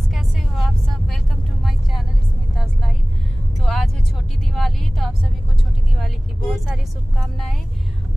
Guys, कैसे हो आप सब। Welcome to my channel Smita's life. तो आज है छोटी दिवाली, तो आप सभी को छोटी दिवाली की बहुत सारी शुभकामनाएं।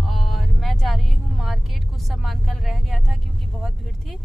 और मैं जा रही हूँ मार्केट, कुछ सामान कल रह गया था क्योंकि बहुत भीड़ थी,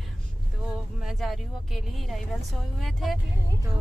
तो मैं जा रही हूँ अकेली ही। राइवन सोए हुए थे, तो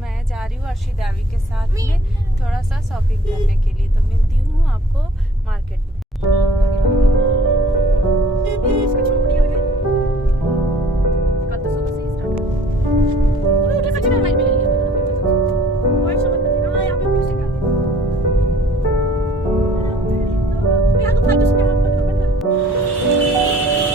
मैं जा रही हूँ अर्शी दावी के साथ में थोड़ा सा शॉपिंग करने के लिए। तो मिलती हूँ आपको मार्केट में।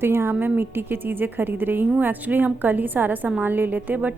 तो यहाँ मैं मिट्टी की चीज़ें ख़रीद रही हूँ। एक्चुअली हम कल ही सारा सामान ले लेते, बट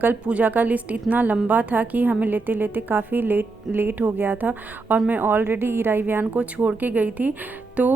कल पूजा का लिस्ट इतना लंबा था कि हमें लेते लेते काफ़ी लेट हो गया था। और मैं ऑलरेडी ईराई को छोड़ के गई थी, तो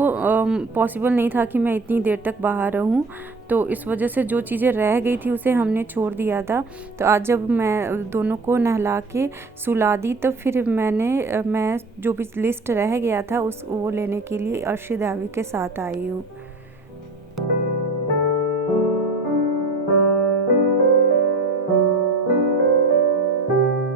पॉसिबल नहीं था कि मैं इतनी देर तक बाहर रहूँ। तो इस वजह से जो चीज़ें रह गई थी उसे हमने छोड़ दिया था। तो आज जब मैं दोनों को नहला के सुला दी, तो फिर मैं जो भी लिस्ट रह गया था वो लेने के लिए अर्शी दावी के साथ आई हूँ।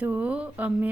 तो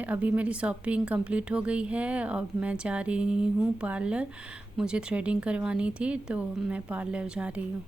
अभी मेरी शॉपिंग कंप्लीट हो गई है। अब मैं जा रही हूँ पार्लर, मुझे थ्रेडिंग करवानी थी, तो मैं पार्लर जा रही हूँ।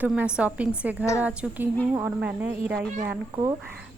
तो मैं शॉपिंग से घर आ चुकी हूँ और मैंने ईराई वैन को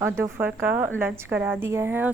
दोपहर का लंच करा दिया है और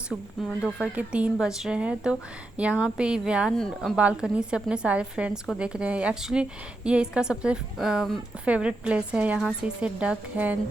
दोपहर के 3 बज रहे हैं। तो यहाँ पे वैन बालकनी से अपने सारे फ्रेंड्स को देख रहे हैं। एक्चुअली ये इसका सबसे फेवरेट प्लेस है। यहाँ से इसे डक, हैन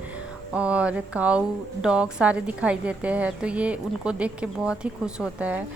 और काऊ, डॉग सारे दिखाई देते हैं, तो ये उनको देख के बहुत ही खुश होता है।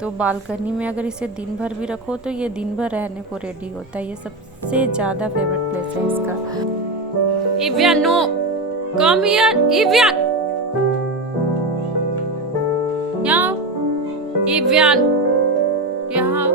तो बालकनी में अगर इसे दिन भर भी रखो तो ये दिन भर रहने को रेडी होता है। ये सबसे ज़्यादा फेवरेट प्लेस है इसका। Evian, no! Come here, Evian! यहाँ Evian, यहाँ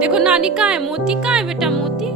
देखो नानी कहाँ है। मोती कहाँ है बेटा? मोती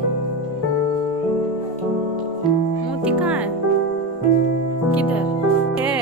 मोती कहाँ है? किधर है?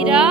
ईरा,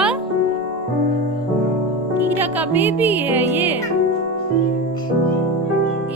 ईरा का बेबी है ये।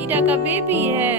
ईरा का बेबी है।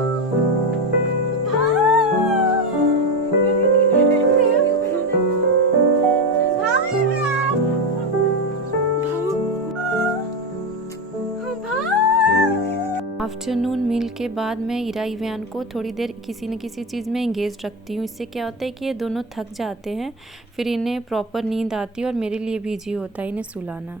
आफ्टरनून मील के बाद मैं ईराई वैन को थोड़ी देर किसी न किसी चीज़ में इंगेज रखती हूँ। इससे क्या होता है कि ये दोनों थक जाते हैं, फिर इन्हें प्रॉपर नींद आती है और मेरे लिए भी ईजी होता है इन्हें सुलाना।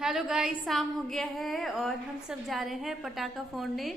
हेलो गाइस, शाम हो गया है और हम सब जा रहे हैं पटाखा फोड़ने।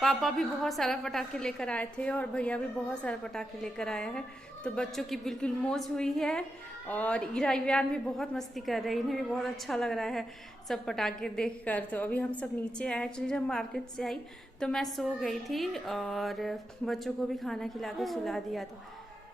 पापा भी बहुत सारा पटाखे लेकर आए थे और भैया भी बहुत सारा पटाखे लेकर आया है। तो बच्चों की बिल्कुल मौज हुई है और ईराई भी बहुत मस्ती कर रहे हैं। इन्हें भी बहुत अच्छा लग रहा है सब पटाखे देखकर। तो अभी हम सब नीचे आए। एक्चुअली जब मार्केट से आई तो मैं सो गई थी और बच्चों को भी खाना खिला के सुला दिया था।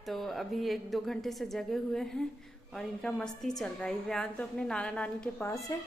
तो अभी 1-2 घंटे से जगे हुए हैं और इनका मस्ती चल रहा है। व्यान तो अपने नाना नानी के पास है,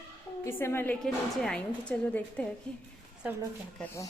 इसे मैं लेके नीचे आई हूँ। तो चलो देखते हैं कि सब लोग क्या कर रहे हैं।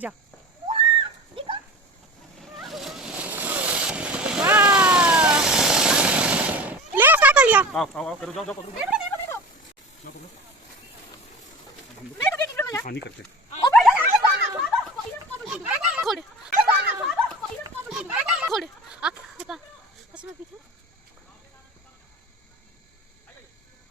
जा ले स्टार्ट कर लिया। आओ करो, जाओ पकड़ो। हानि करते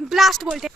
ब्लास्ट बोलते।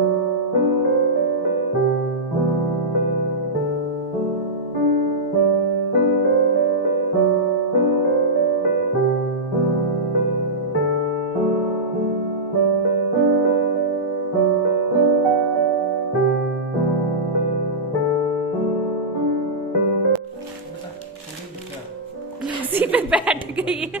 उसी पे बैठ गई है,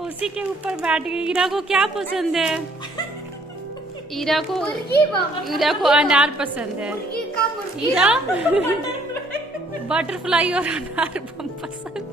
उसी के ऊपर बैठ गई। ईरा को क्या पसंद है? ईरा को अनार पसंद है। ईरा बटरफ्लाई और अनार पसंद।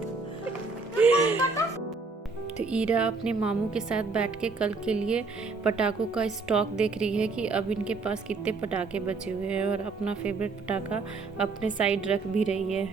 तो ईरा अपने मामू के साथ बैठ के कल के लिए पटाखों का स्टॉक देख रही है कि अब इनके पास कितने पटाखे बचे हुए हैं, और अपना फेवरेट पटाखा अपने साइड रख भी रही है।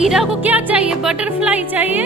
ईरा को क्या चाहिए? बटरफ्लाई चाहिए।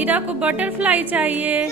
ईरा को बटरफ्लाई चाहिए।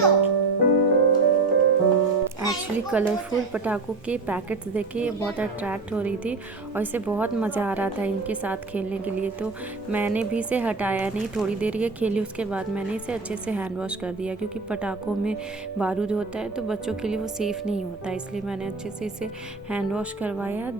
एक्चुअली कलरफुल पटाखों के पैकेट्स देखे ये बहुत अट्रैक्ट हो रही थी, और इसे बहुत मज़ा आ रहा था इनके साथ खेलने के लिए। तो मैंने भी इसे हटाया नहीं, थोड़ी देर ये खेली, उसके बाद मैंने इसे अच्छे से हैंड वॉश कर दिया, क्योंकि पटाखों में बारूद होता है तो बच्चों के लिए वो सेफ़ नहीं होता, इसलिए मैंने अच्छे से इसे हैंड वॉश करवाया।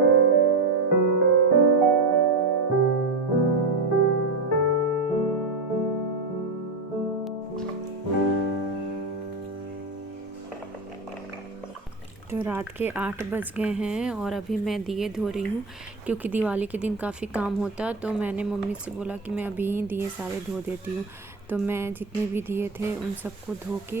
तो रात के 8 बज गए हैं और अभी मैं दिए धो रही हूँ, क्योंकि दिवाली के दिन काफ़ी काम होता। तो मैंने मम्मी से बोला कि मैं अभी ही दिए सारे धो देती हूँ। तो मैं जितने भी दिए थे उन सबको धो के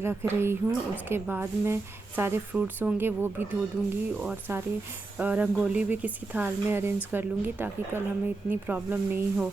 रख रही हूँ। उसके बाद मैं सारे फ्रूट्स होंगे वो भी धो दूँगी, और सारे रंगोली भी किसी थाल में अरेंज कर लूँगी, ताकि कल हमें इतनी प्रॉब्लम नहीं हो।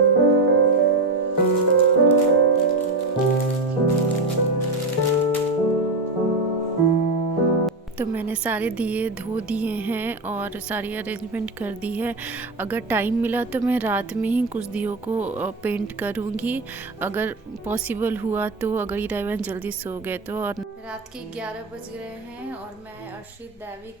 तो मैंने सारे दिए धो दिए हैं और सारी अरेंजमेंट कर दी है। अगर टाइम मिला तो मैं रात में ही कुछ दियों को पेंट करूँगी, अगर पॉसिबल हुआ तो, अगर ईरा जल्दी सो गए तो। और रात के 11 बज रहे हैं और मैं अर्शित दैविक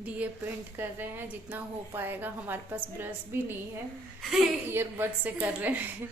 दिए पेंट कर रहे हैं जितना हो पाएगा। हमारे पास ब्रश भी नहीं है, ईयरबड से कर रहे हैं।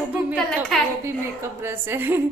वो भी मेकअप ब्रश है।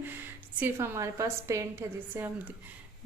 सिर्फ हमारे पास पेंट है जिससे हम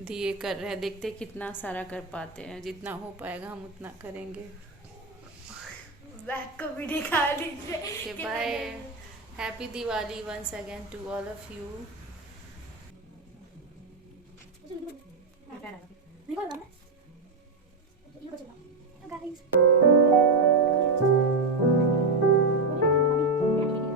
दिए कर रहे हैं। देखते हैं कितना सारा कर पाते हैं, जितना हो पाएगा हम उतना करेंगे। बैग को भी दिखा लीजिए। Bye, happy Diwali once again to all of you.